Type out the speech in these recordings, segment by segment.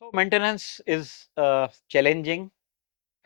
So maintenance is a challenging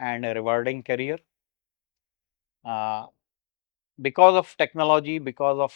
and a rewarding career. Uh, because of technology, because of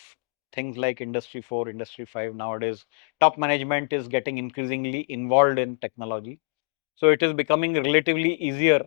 things like Industry 4, Industry 5 nowadays, top management is getting increasingly involved in technology. So it is becoming relatively easier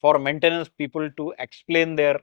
for maintenance people to explain their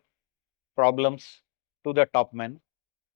problems to the top men,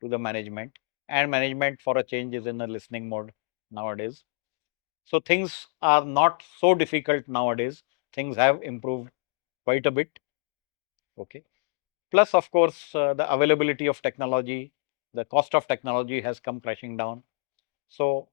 to the management, and management for a change is in a listening mode nowadays. So things are not so difficult nowadays. Things have improved quite a bit. Okay. Plus, of course, the availability of technology, the cost of technology has come crashing down. So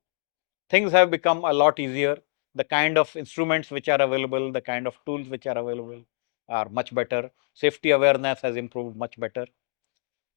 things have become a lot easier. The kind of instruments which are available, the kind of tools which are available are much better. Safety awareness has improved much better.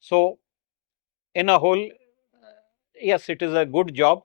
So in a whole, yes, it is a good job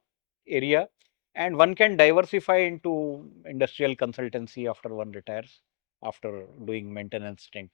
area, and one can diversify into industrial consultancy after one retires, after doing maintenance stint.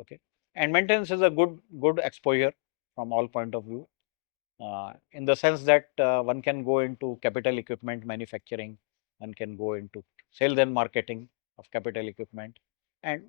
Okay, and maintenance is a good exposure from all point of view, in the sense that one can go into capital equipment manufacturing, one can go into sales and marketing of capital equipment, and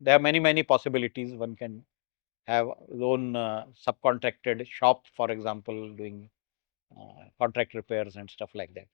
there are many possibilities. One can have his own subcontracted shop, for example, doing contract repairs and stuff like that.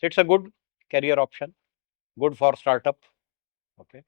So it's a good career option, good for startup. Okay.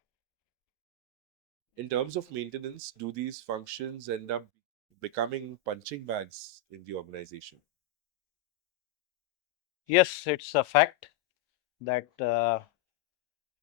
In terms of maintenance, do these functions end up becoming punching bags in the organization? Yes, it's a fact that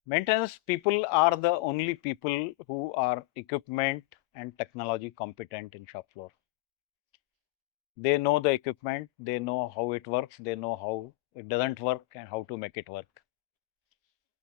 maintenance people are the only people who are equipment and technology competent in shop floor. They know the equipment, they know how it works, they know how it doesn't work and how to make it work.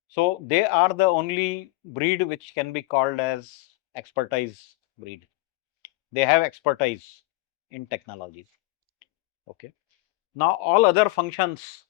So they are the only breed which can be called as expertise breed. They have expertise in technologies. Okay. Now all other functions,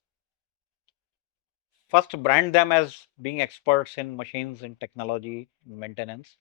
first brand them as being experts in machines, in technology, maintenance.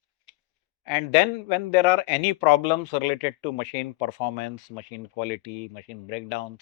And then when there are any problems related to machine performance, machine quality, machine breakdowns,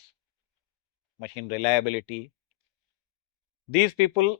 machine reliability, these people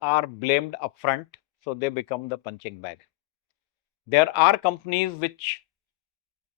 are blamed upfront, so they become the punching bag. There are companies which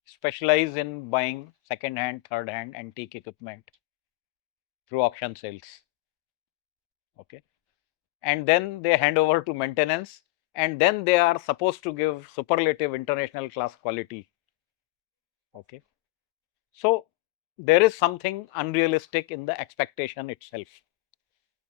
specialize in buying second hand, third hand, antique equipment through auction sales. Okay. And then they hand over to maintenance, and then they are supposed to give superlative international class quality. Okay. So there is something unrealistic in the expectation itself.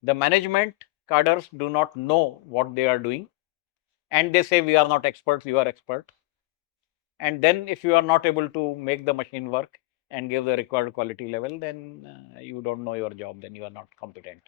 The management cadres do not know what they are doing, and they say we are not experts, you are expert. And then if you are not able to make the machine work and give the required quality level, then you don't know your job, then you are not competent.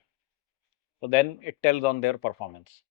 So then it tells on their performance.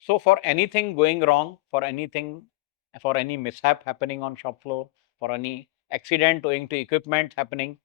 So for anything going wrong, for anything, for any mishap happening on shop floor, for any accident owing to equipment happening,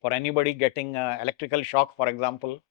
for anybody getting electrical shock, for example,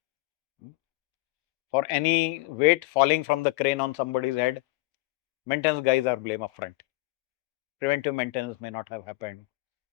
for any weight falling from the crane on somebody's head, maintenance guys are blame upfront. Preventive maintenance may not have happened.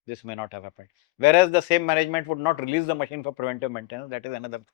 This may not have happened. Whereas the same management would not release the machine for preventive maintenance. That is another thing.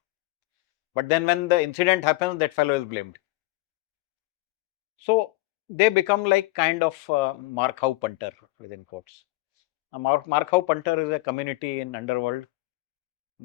But then when the incident happens, that fellow is blamed. So they become like kind of Markov punter within quotes. A Markov punter is a community in underworld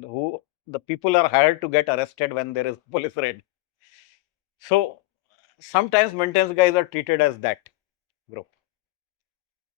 who the people are hired to get arrested when there is police raid. So sometimes maintenance guys are treated as that group.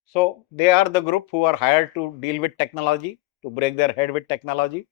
So they are the group who are hired to deal with technology, to break their head with technology,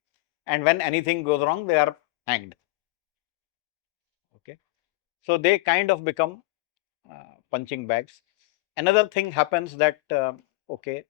and when anything goes wrong, they are hanged. Okay, so they kind of become punching bags. Another thing happens that okay,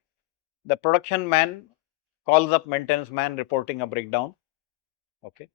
the production man calls up maintenance man reporting a breakdown. Okay,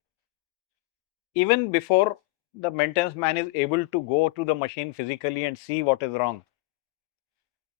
even before the maintenance man is able to go to the machine physically and see what is wrong,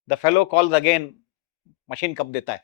the fellow calls again, machine kab deta hai.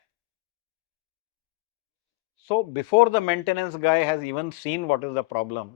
So before the maintenance guy has even seen what is the problem,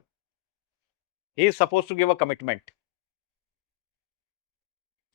he is supposed to give a commitment.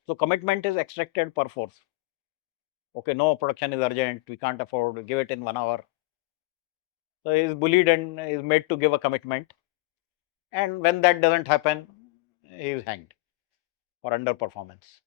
So commitment is extracted per force. Okay, no, production is urgent, we can't afford, give it in 1 hour. So he is bullied and is made to give a commitment. And when that doesn't happen, he is hanged for underperformance.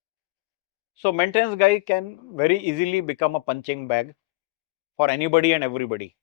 So maintenance guy can very easily become a punching bag for anybody and everybody.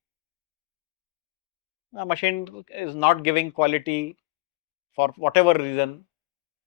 A machine is not giving quality for whatever reason.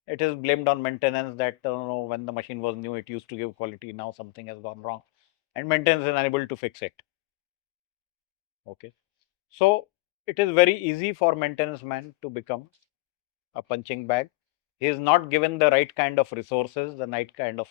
It is blamed on maintenance that when the machine was new, it used to give quality. Now something has gone wrong, and maintenance is unable to fix it. Okay, so it is very easy for maintenance man to become a punching bag. He is not given the right kind of resources, the right kind of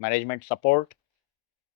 management support,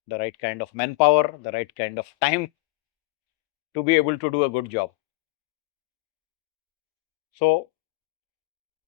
the right kind of manpower, the right kind of time to be able to do a good job. So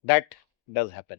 that does happen.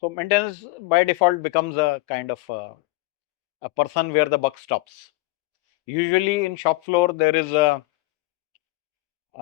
So maintenance by default becomes a kind of a person where the buck stops. Usually in shop floor there is a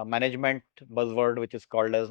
management buzzword which is called as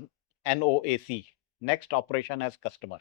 NOAC, next operation as customer.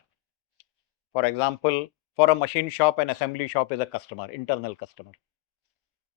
For example, for a machine shop, an assembly shop is a customer, internal customer.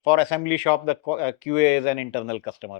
For assembly shop, the QA is an internal customer.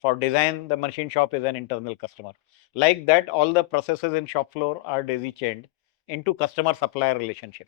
For design, the machine shop is an internal customer. Like that, all the processes in shop floor are daisy chained into customer supplier relationship.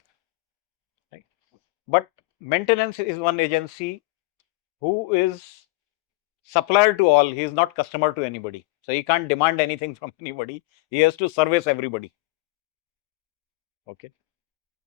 Right? But maintenance is one agency who is supplier to all. He is not customer to anybody. So he can't demand anything from anybody. He has to service everybody. Okay.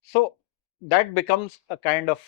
So that becomes a kind of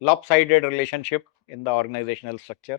lopsided relationship in the organizational structure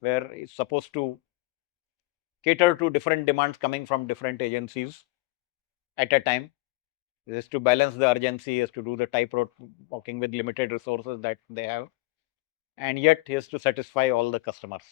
where it's supposed to cater to different demands coming from different agencies at a time. It is to balance the urgency, is to do the tightrope walking with limited resources that they have, and yet he has to satisfy all the customers.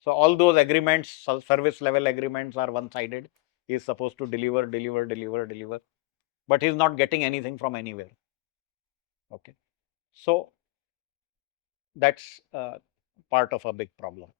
So all those agreements, service level agreements are one-sided. He is supposed to deliver, deliver, deliver, deliver, but he is not getting anything from anywhere. Okay, so that's part of a big problem.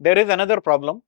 There is another problem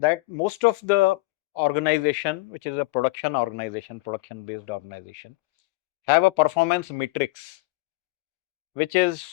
that most of the organization, which is a production organization, production based organization, have a performance matrix, which is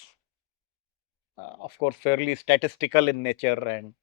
of course fairly statistical in nature, and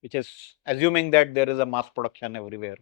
which is assuming that there is a mass production everywhere.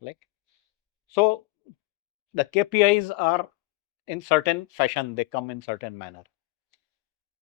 Like, so the KPIs are in certain fashion, they come in certain manner.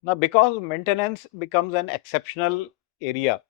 Now, because maintenance becomes an exceptional area,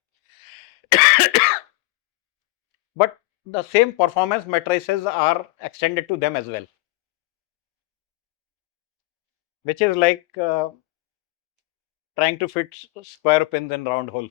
but the same performance matrices are extended to them as well, which is like trying to fit square pins in round hole.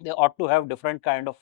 They ought to have different kind of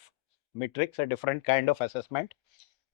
metrics, a different kind of assessment,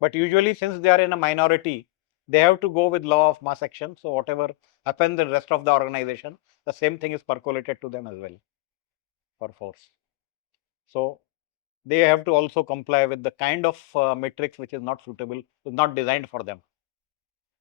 but usually since they are in a minority, they have to go with law of mass action. So whatever happens in the rest of the organization, the same thing is percolated to them as well for force. So they have to also comply with the kind of matrix which is not suitable, is not designed for them.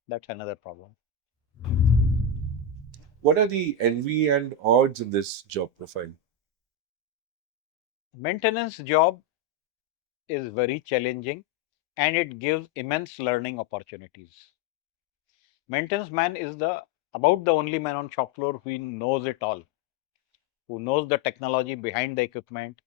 That's another problem. What are the envy and odds in this job profile? Maintenance job is very challenging and it gives immense learning opportunities. Maintenance man is the about the only man on shop floor who knows it all, who knows the technology behind the equipment,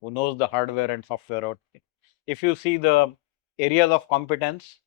who knows the hardware and software out. If you see the areas of competence,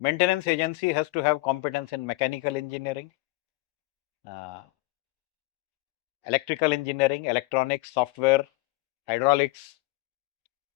maintenance agency has to have competence in mechanical engineering, uh, electrical engineering, electronics, software, hydraulics,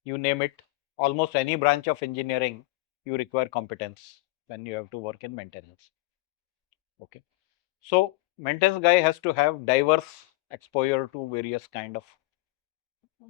you name it. Almost any branch of engineering, you require competence when you have to work in maintenance. Okay. So maintenance guy has to have diverse exposure to various kind of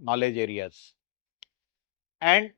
knowledge areas. And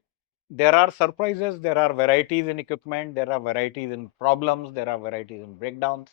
there are surprises, there are varieties in equipment, there are varieties in problems, there are varieties in breakdowns.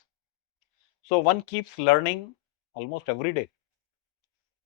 So one keeps learning almost every day.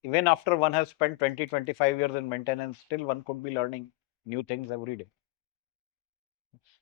Even after one has spent 20, 25 years in maintenance, still one could be learning new things every day,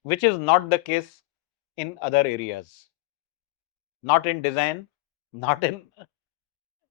which is not the case in other areas. Not in design, not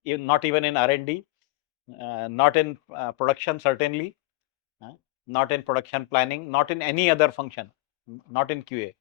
not even in R&D, not in production certainly, uh, not in production planning, not in any other function, not in QA.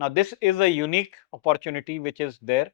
Now, this is a unique opportunity which is there,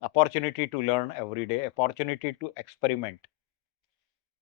opportunity to learn every day, opportunity to experiment.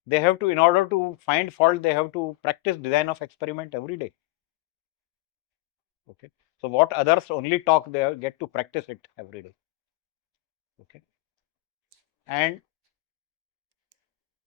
They have to, in order to find fault, they have to practice design of experiment every day. Okay. So, what others only talk, they get to practice it every day. Okay. And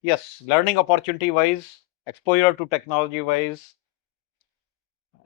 yes, learning opportunity wise, exposure to technology wise,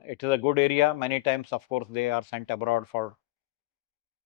it is a good area. Many times, of course, they are sent abroad for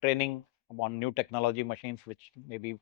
training on new technology machines, which may be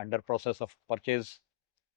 under process of purchase.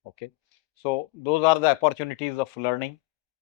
Okay. So, those are the opportunities of learning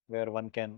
where one can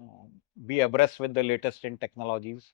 uh, be abreast with the latest in technologies.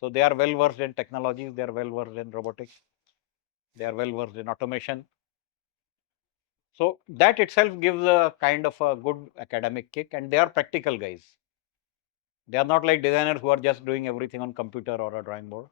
So, they are well versed in technologies, they are well versed in robotics, they are well versed in automation. So, that itself gives a kind of a good academic kick, and they are practical guys. They are not like designers who are just doing everything on computer or a drawing board.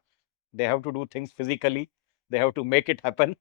They have to do things physically, they have to make it happen,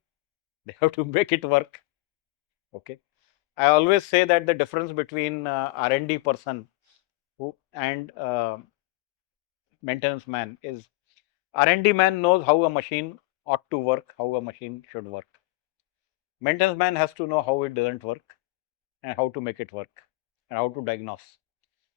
they have to make it work. Okay. I always say that the difference between R&D person who and maintenance man is R&D man knows how a machine ought to work, how a machine should work. Maintenance man has to know how it doesn't work and how to make it work and how to diagnose.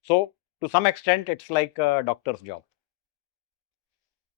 So, to some extent, it's like a doctor's job.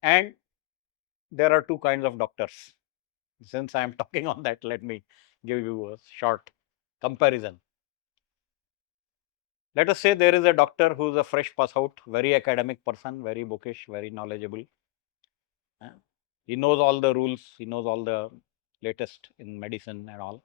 And there are two kinds of doctors. Since I am talking on that, let me give you a short comparison. Let us say there is a doctor who is a fresh pass out, very academic person, very bookish, very knowledgeable. He knows all the rules, he knows all the latest in medicine and all.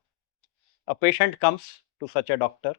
A patient comes to such a doctor.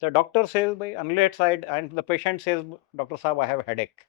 The doctor says, by unlate side, and the patient says, Doctor Saab, I have a headache.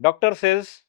Doctor says,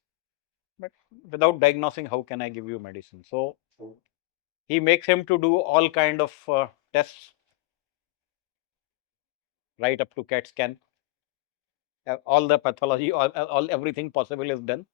but without diagnosing, how can I give you medicine? So he makes him to do all kind of tests, right up to CAT scan. All the pathology, all everything possible is done.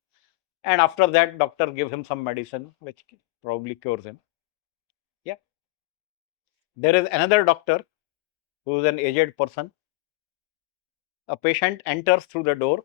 And after that, doctor gives him some medicine, which probably cures him. Yeah. There is another doctor who is an aged person. A patient enters through the door.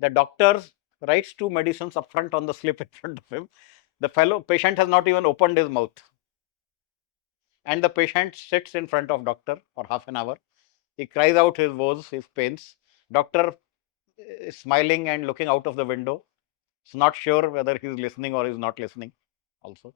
The doctor writes two medicines up front on the slip in front of him. The fellow patient has not even opened his mouth. And the patient sits in front of doctor for half an hour. He cries out his woes, his pains. Doctor is smiling and looking out of the window. Is not sure whether he is listening or is not listening also.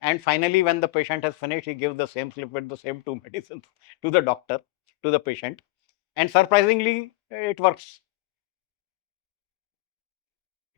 And finally, when the patient has finished, he gives the same slip with the same two medicines to the doctor, to the patient. And surprisingly, it works.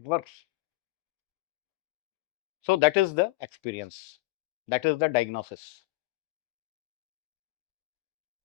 It works. So that is the experience. That is the diagnosis.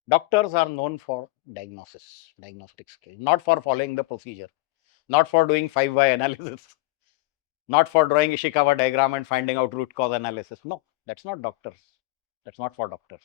Doctors are known for diagnosis, diagnostic skill, not for following the procedure, not for doing 5Y analysis, not for drawing Ishikawa diagram and finding out root cause analysis. No, that's not doctors. That's not for doctors.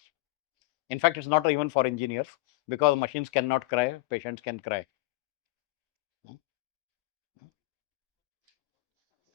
In fact, it's not even for engineers because machines cannot cry, patients can cry.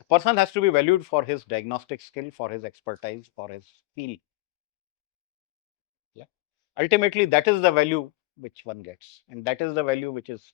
A person has to be valued for his diagnostic skill, for his expertise, for his feel. Yeah. Ultimately, that is the value which one gets, and that is the value which is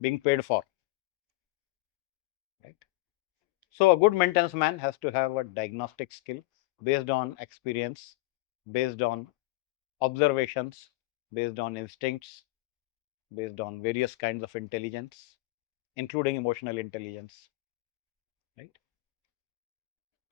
being paid for. Right. So, a good maintenance man has to have a diagnostic skill based on experience, based on observations, based on instincts, based on various kinds of intelligence, including emotional intelligence. Right.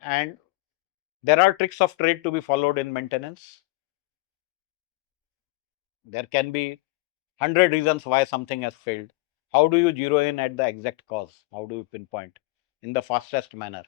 And there are tricks of trade to be followed in maintenance. There can be 100 reasons why something has failed. How do you zero in at the exact cause? How do you pinpoint in the fastest manner?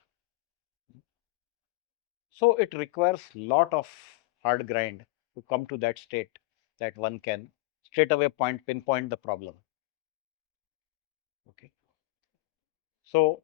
So it requires lot of hard grind to come to that state that one can straight away pinpoint the problem. Okay. So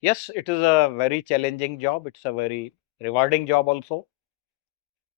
yes, it is a very challenging job. It's a very rewarding job also.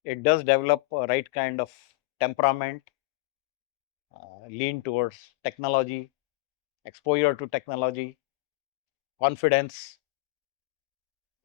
It does develop a right kind of temperament, lean towards technology, exposure to technology, confidence,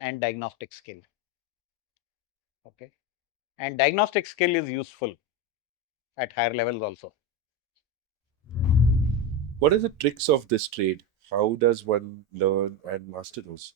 and diagnostic skill. Okay. And diagnostic skill is useful at higher levels also. What are the tricks of this trade? How does one learn and master those?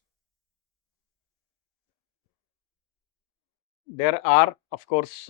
There are, of course,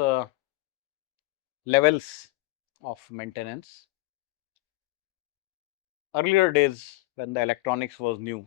levels of maintenance. Earlier days, when the electronics was new,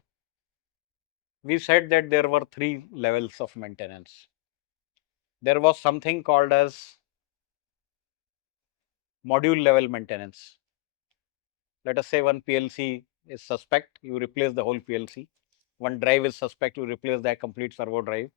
we said that there were three levels of maintenance. There was something called as module level maintenance. Let us say one PLC is suspect, you replace the whole PLC. One drive is suspect, you replace that complete servo drive.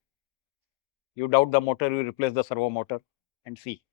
You doubt the motor, you replace the servo motor and see.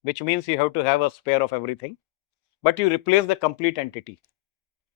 Which means you have to have a spare of everything, but you replace the complete entity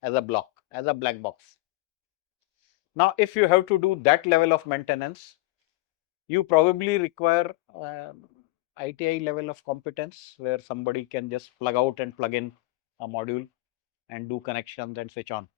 as a block, as a black box. Now, if you have to do that level of maintenance, you probably require ITI level of competence where somebody can just plug out and plug in a module and do connections and switch on.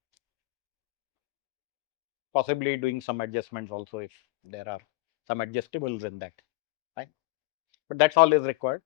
Possibly doing some adjustments also if there are some adjustables in that, right? But that's all is required.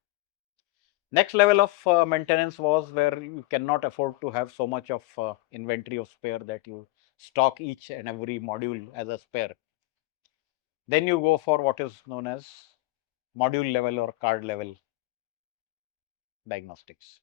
Next level of maintenance was where you cannot afford to have so much of inventory of spare that you stock each and every module as a spare. Then you go for what is known as module level or card level diagnostics.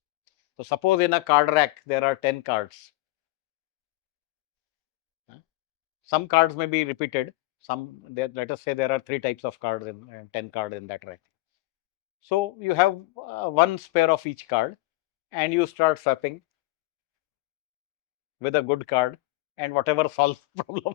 So suppose in a card rack there are 10 cards. Some cards may be repeated. Some let us say there are 3 types of cards in 10 cards in that rack. So you have one spare of each card, and you start swapping with a good card, and whatever solves the problem,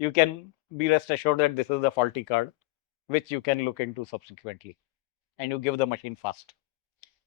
you can be rest assured that this is the faulty card, which you can look into subsequently, and you give the machine fast.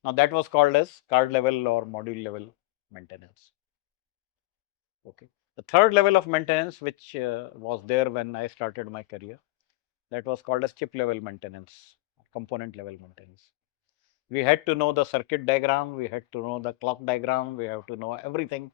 Now that was called as card level or module level maintenance. Okay. The third level of maintenance, which was there when I started my career, that was called as chip level maintenance, component level maintenance. We had to know the circuit diagram, we had to know the clock diagram, we have to know everything,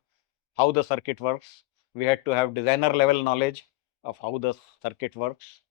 how the circuit works. We had to have designer level knowledge of how the circuit works.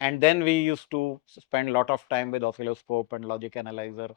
And then we used to spend a lot of time with oscilloscope and logic analyzer,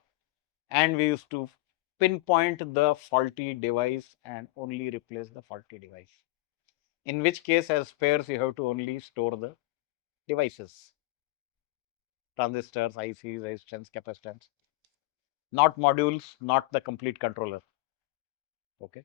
and we used to pinpoint the faulty device and only replace the faulty device. In which case, as spares, you have to only store the devices, transistors, ICs, resistance, capacitance, not modules, not the complete controller. Okay.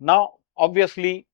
Now, obviously,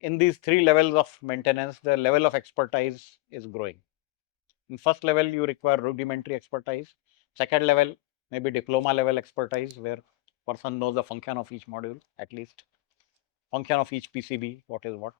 in these three levels of maintenance, the level of expertise is growing. In first level, you require rudimentary expertise. Second level, maybe diploma level expertise, where person knows the function of each module, at least function of each PCB, what is what.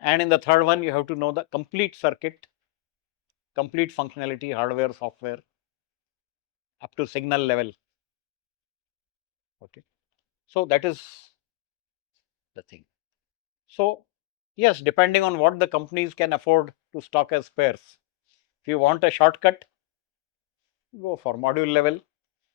And in the third one, you have to know the complete circuit, complete functionality, hardware, software, up to signal level. Okay. So that is the thing. So yes, depending on what the companies can afford to stock as spares. If you want a shortcut, go for module level.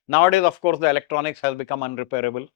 Nowadays, of course, the electronics has become unrepairable.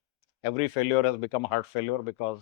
Every failure has become a heart failure because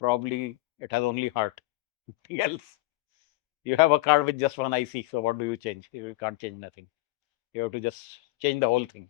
probably it has only heart. Nothing else. You have a car with just one IC, so what do you change? You can't change nothing. You have to just change the whole thing.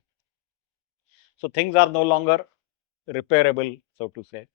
So things are no longer repairable, so to say.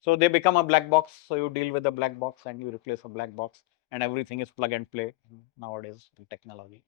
So they become a black box. So you deal with a black box and you replace a black box, and everything is plug and play nowadays in technology.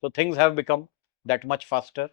So things have become that much faster.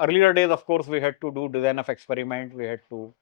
Earlier days, of course, we had to do design of experiment. We had to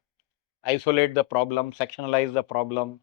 isolate the problem, sectionalize the problem,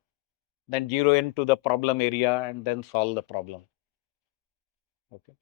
then zero into the problem area and then solve the problem. Okay.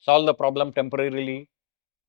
Solve the problem temporarily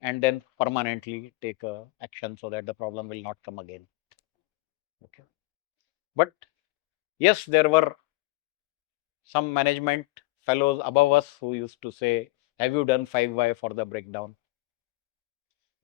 and then permanently take action so that the problem will not come again. Okay. But yes, there were some management fellows above us who used to say, have you done 5Y for the breakdown?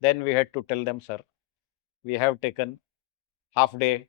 Then we had to tell them, sir, we have taken half day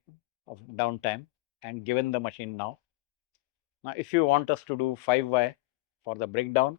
of downtime and given the machine now. Now, if you want us to do 5Y for the breakdown,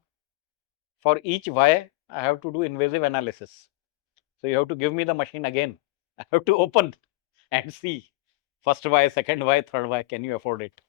for each Y, I have to do invasive analysis. So you have to give me the machine again. I have to open and see first Y, second Y, third Y, can you afford it?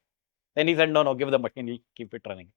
Then he said, no, no, give the machine, he'll keep it running.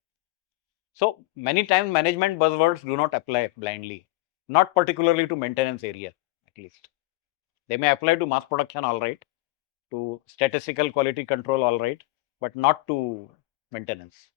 So many times management buzzwords do not apply blindly, not particularly to maintenance area, at least. They may apply to mass production, all right, to statistical quality control, all right, but not to maintenance.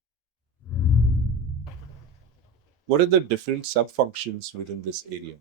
What are the different sub functions within this area?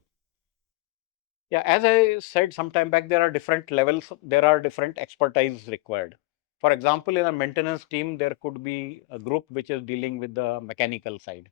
Yeah, as I said some time back, there are different levels, there are different expertise required. For example, in a maintenance team, there could be a group which is dealing with the mechanical side,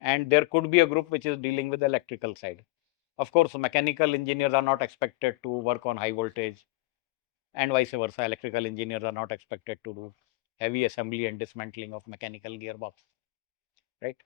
and there could be a group which is dealing with the electrical side. Of course, mechanical engineers are not expected to work on high voltage, and vice versa. Electrical engineers are not expected to do heavy assembly and dismantling of mechanical gearbox, right?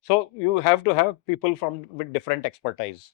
So you have to have people from with different expertise.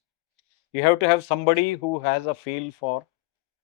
You have to have somebody who has a feel for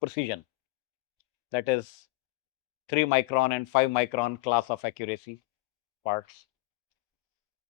precision, that is 3 micron and 5 micron class of accuracy parts.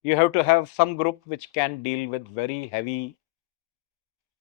You have to have some group which can deal with very heavy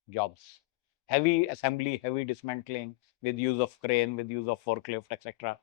jobs, heavy assembly, heavy dismantling with use of crane, with use of forklift, etc.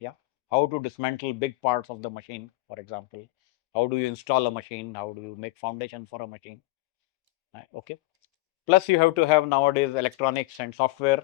Yeah, how to dismantle big parts of the machine, for example. How do you install a machine? How do you make foundation for a machine? Okay. Plus, you have to have nowadays electronics and software.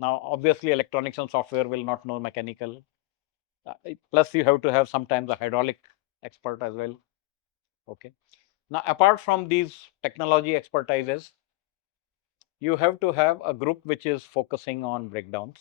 Now, obviously, electronics and software will not know mechanical. Plus, you have to have sometimes a hydraulic expert as well. Okay. Now, apart from these technology expertises, you have to have a group which is focusing on breakdowns.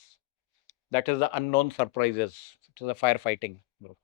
That is the unknown surprises. It is a firefighting group.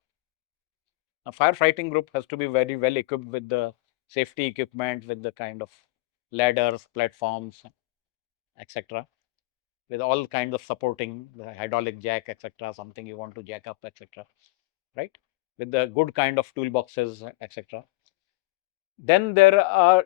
A firefighting group has to be very well equipped with the safety equipment, with the kind of ladders, platforms, etc., with all kinds of supporting the hydraulic jack, etc., something you want to jack up, etc., right? With the good kind of toolboxes, etc. Then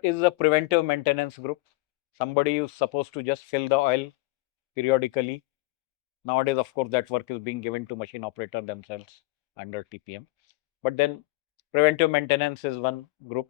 is a preventive maintenance group. Somebody is supposed to just fill the oil periodically. Nowadays, of course, that work is being given to machine operator themselves under TPM. But then preventive maintenance is one group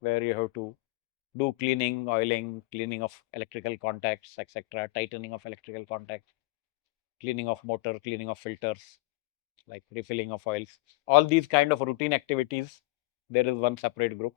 where you have to do cleaning, oiling, cleaning of electrical contacts, etc., tightening of electrical contacts, cleaning of motor, cleaning of filters, like refilling of oils. All these kind of routine activities, there is one separate group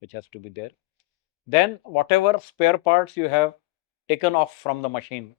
which has to be there. Then whatever spare parts you have taken off from the machine,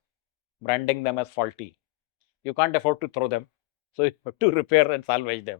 branding them as faulty, you can't afford to throw them. So you have to repair and salvage them.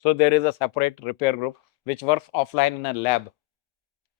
So there is a separate repair group which works offline in a lab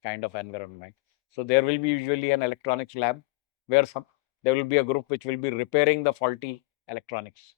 kind of environment. So there will be usually an electronics lab where there will be a group which will be repairing the faulty electronics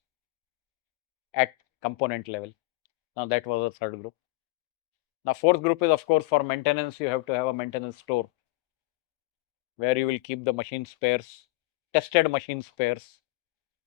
at component level. Now that was a third group. Now fourth group is of course for maintenance. You have to have a maintenance store where you will keep the machine spares, tested machine spares,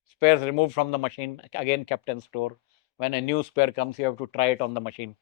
spares removed from the machine, again kept in store. When a new spare comes, you have to try it on the machine,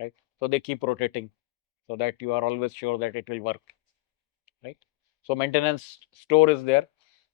right? So they keep rotating so that you are always sure that it will work, right? So maintenance store is there.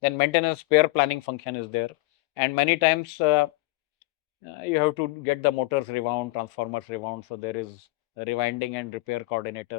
Then maintenance spare planning function is there. And many times you have to get the motors rewound, transformers rewound. So there is a rewinding and repair coordinator.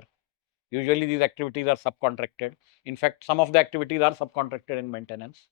Usually these activities are subcontracted. In fact, some of the activities are subcontracted in maintenance.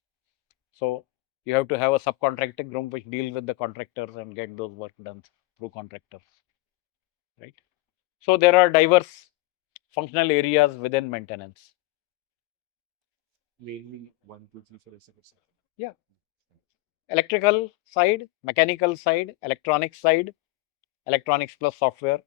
So you have to have a subcontracting group which deals with the contractors and get those work done through contractors, right? So there are diverse functional areas within maintenance. Mainly 1, 2, 3, 4, 5, 6. Yeah, electrical side, mechanical side, electronics side, electronics plus software,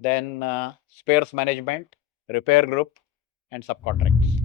then spares management, repair group, and subcontracts.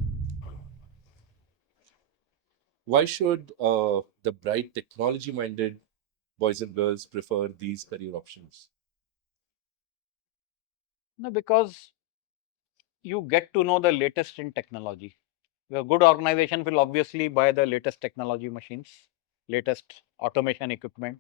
Why should the bright technology minded boys and girls prefer these career options? No, because you get to know the latest in technology. A good organization will obviously buy the latest technology machines, latest automation equipment,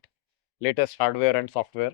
latest hardware and software.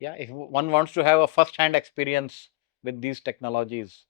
Yeah, if one wants to have a first hand experience with these technologies,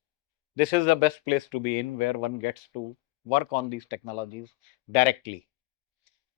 this is the best place to be in, where one gets to work on these technologies directly.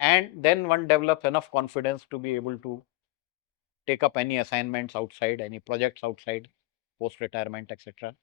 And then one develops enough confidence to be able to take up any assignments outside, any projects outside, post retirement, etc.,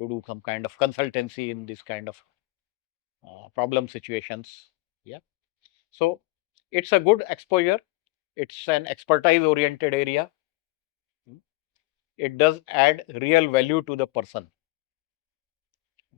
to do some kind of consultancy in this kind of problem situations. Yeah. So it's a good exposure. It's an expertise oriented area. It does add real value to the person.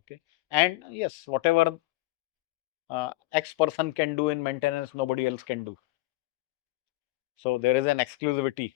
Okay. And yes, whatever X person can do in maintenance, nobody else can do. So there is an exclusivity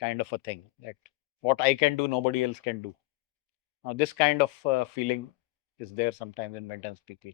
kind of a thing, that what I can do, nobody else can do. Now, this kind of feeling is there sometimes in maintenance people,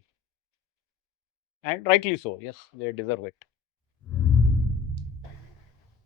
and rightly so. Yes, they deserve it.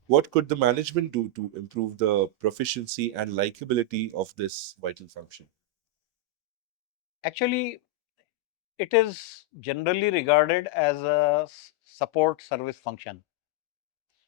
What could the management do to improve the proficiency and likability of this vital function? Actually, it is generally regarded as a support service function.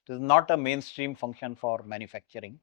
It is not a mainstream function for manufacturing.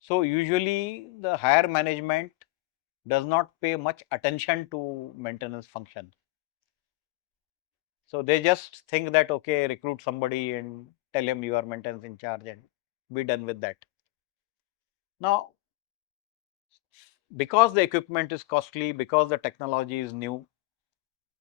So usually the higher management does not pay much attention to maintenance function. So they just think that, okay, recruit somebody and tell him you are maintenance in charge and be done with that. Now, because the equipment is costly, because the technology is new,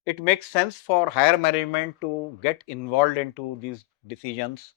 it makes sense for higher management to get involved into these decisions,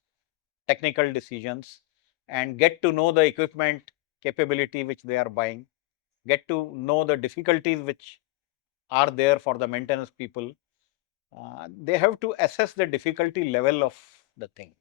technical decisions, and get to know the equipment capability which they are buying, get to know the difficulties which are there for the maintenance people. They have to assess the difficulty level of the thing.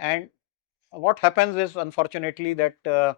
And what happens is, unfortunately, that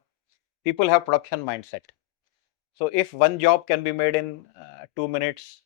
people have production mindset. So if one job can be made in 2 minutes,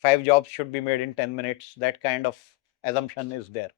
five jobs should be made in 10 minutes. That kind of assumption is there.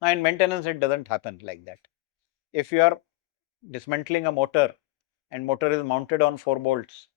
Now in maintenance, it doesn't happen like that. If you are dismantling a motor and motor is mounted on 4 bolts,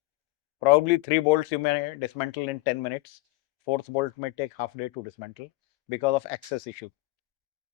probably 3 bolts you may dismantle in 10 minutes. Fourth bolt may take half day to dismantle because of access issue,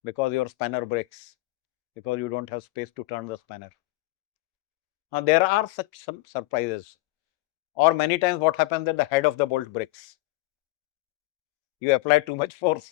because your spanner breaks, because you don't have space to turn the spanner. Now there are such some surprises, or many times what happens that the head of the bolt breaks. You apply too much force,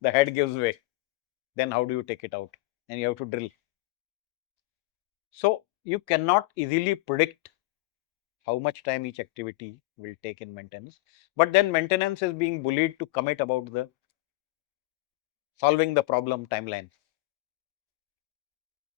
the head gives way. Then how do you take it out? And you have to drill. So you cannot easily predict how much time each activity will take in maintenance. But then maintenance is being bullied to commit about the solving the problem timeline.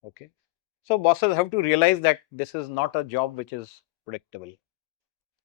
Okay. So bosses have to realize that this is not a job which is predictable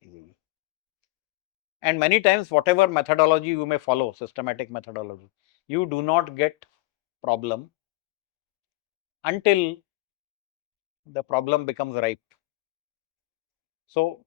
easily. And many times, whatever methodology you may follow, systematic methodology, you do not get problem until the problem becomes ripe. So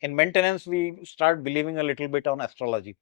in maintenance, we start believing a little bit on astrology.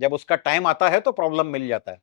जब उसका time आता है तो problem मिल जाता है.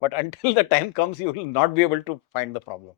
But until the time comes, you will not be able to find the problem.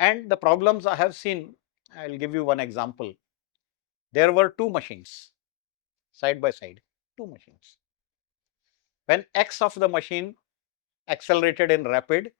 And the problems I have seen, I will give you one example. There were two machines side by side, two machines. When X of the machine accelerated in rapid,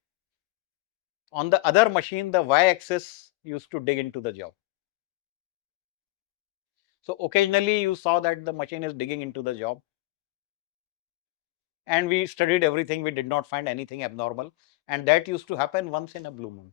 on the other machine, the Y axis used to dig into the job. So occasionally you saw that the machine is digging into the job, and we studied everything. We did not find anything abnormal, and that used to happen once in a blue moon,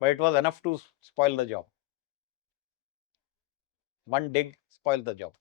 but it was enough to spoil the job. One dig spoiled the job.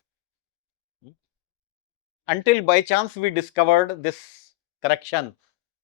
Until by chance we discovered this correction,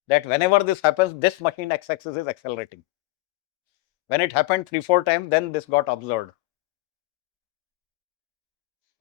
that whenever this happens, this machine X axis is accelerating. When it happened 3-4 times, then this got observed.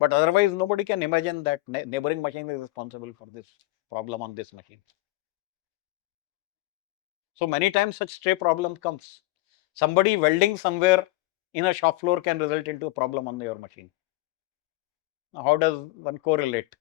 But otherwise, nobody can imagine that neighboring machine is responsible for this problem on this machine. So many times such stray problem comes. Somebody welding somewhere in a shop floor can result into a problem on your machine. Now, how does one correlate?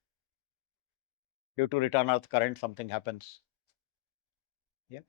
Due to return earth current, something happens. Yeah,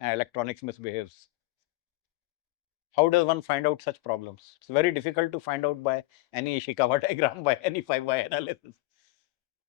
and electronics misbehaves. How does one find out such problems? It's very difficult to find out by any Ishikawa diagram, by any 5Y analysis,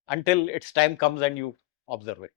until its time comes and you observe it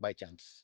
by chance.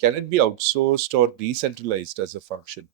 Can it be outsourced or decentralized as a function?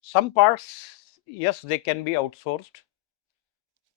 Some parts, yes, they can be outsourced.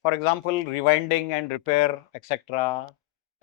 For example, rewinding and repair, etc.,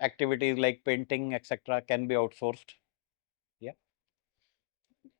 activities like painting, etc., can be outsourced. Yeah.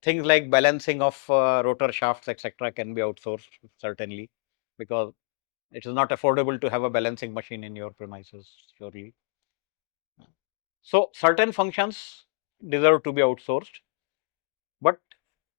Things like balancing of rotor shafts, etc., can be outsourced, certainly, because it is not affordable to have a balancing machine in your premises, surely. So certain functions deserve to be outsourced, but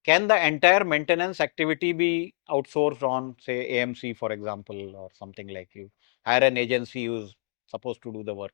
can the entire maintenance activity be outsourced on, say, AMC, for example, or something like you hire an agency who's supposed to do the work?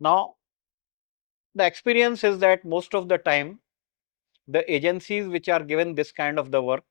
Now, the experience is that most of the time, the agencies which are given this kind of the work,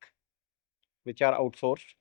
which are outsourced,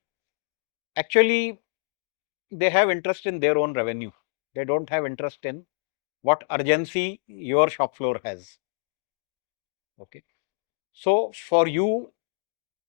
actually they have interest in their own revenue. They don't have interest in what urgency your shop floor has. Okay. So for you,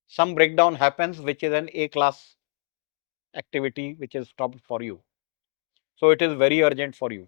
some breakdown happens, which is an A class activity, which is stopped for you. So it is very urgent for you.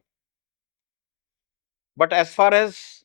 But as far as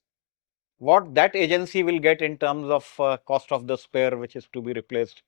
what that agency will get in terms of cost of the spare, which is to be replaced,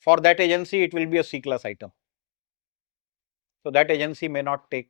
for that agency, it will be a C class item. So that agency may not take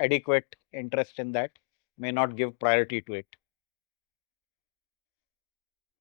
adequate interest in that, may not give priority to it.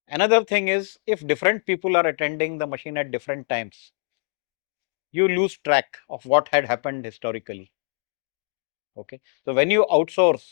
Another thing is, if different people are attending the machine at different times, you lose track of what had happened historically. Okay. So when you outsource,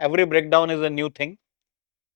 every breakdown is a new thing.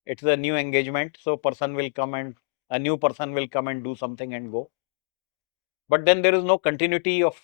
It's a new engagement. So person will come and a new person will come and do something and go. But then there is no continuity of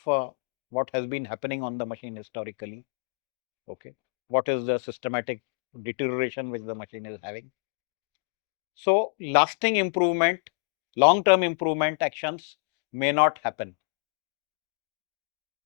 what has been happening on the machine historically. Okay. What is the systematic deterioration which the machine is having? So lasting improvement, long-term improvement actions may not happen.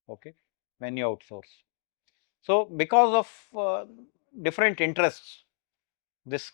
Okay. When you outsource. So because of different interests, this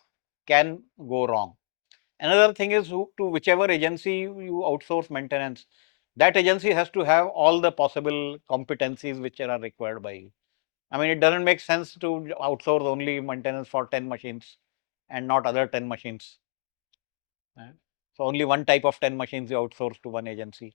can go wrong. Another thing is to whichever agency you outsource maintenance, that agency has to have all the possible competencies which are required by you. I mean, it doesn't make sense to outsource only maintenance for 10 machines and not other 10 machines. So only one type of 10 machines you outsource to one agency.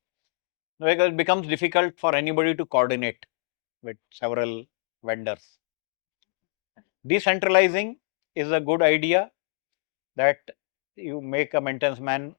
Because it becomes difficult for anybody to coordinate with several vendors. Decentralizing is a good idea, that you make a maintenance man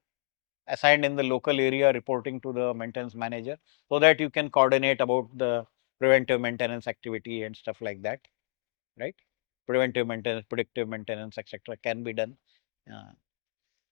assigned in the local area reporting to the maintenance manager, so that you can coordinate about the preventive maintenance activity and stuff like that, right? Preventive maintenance, predictive maintenance, etc., can be done uh,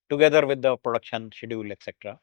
together with the production schedule, etc.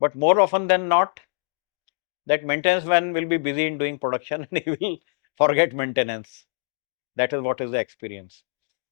But more often than not, that maintenance man will be busy in doing production and he will forget maintenance. That is what is the experience.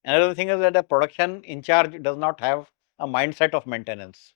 Another thing is that the production in charge does not have a mindset of maintenance.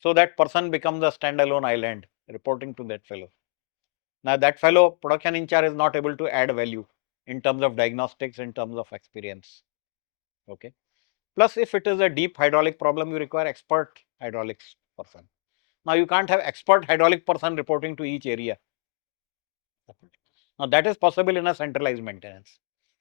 So that person becomes a standalone island reporting to that fellow. Now that fellow production in charge is not able to add value in terms of diagnostics, in terms of experience. Okay. Plus, if it is a deep hydraulic problem, you require expert hydraulics person. Now you can't have expert hydraulic person reporting to each area. Now that is possible in a centralized maintenance.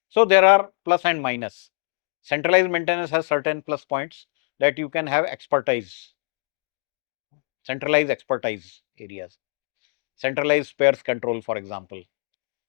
So there are plus and minus. Centralized maintenance has certain plus points, that you can have expertise, centralized expertise areas, centralized spares control, for example.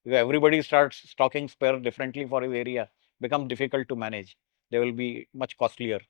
If everybody starts stocking spares differently for his area, becomes difficult to manage. They will be much costlier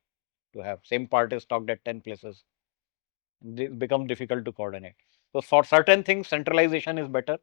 to have. Same part is stocked at 10 places. They become difficult to coordinate. So for certain things, centralization is better.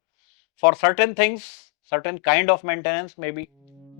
For certain things, certain kind of maintenance, maybe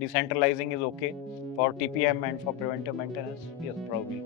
decentralizing is okay. For TPM and for preventive maintenance, yes, probably.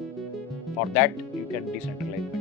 For that, you can decentralize maintenance.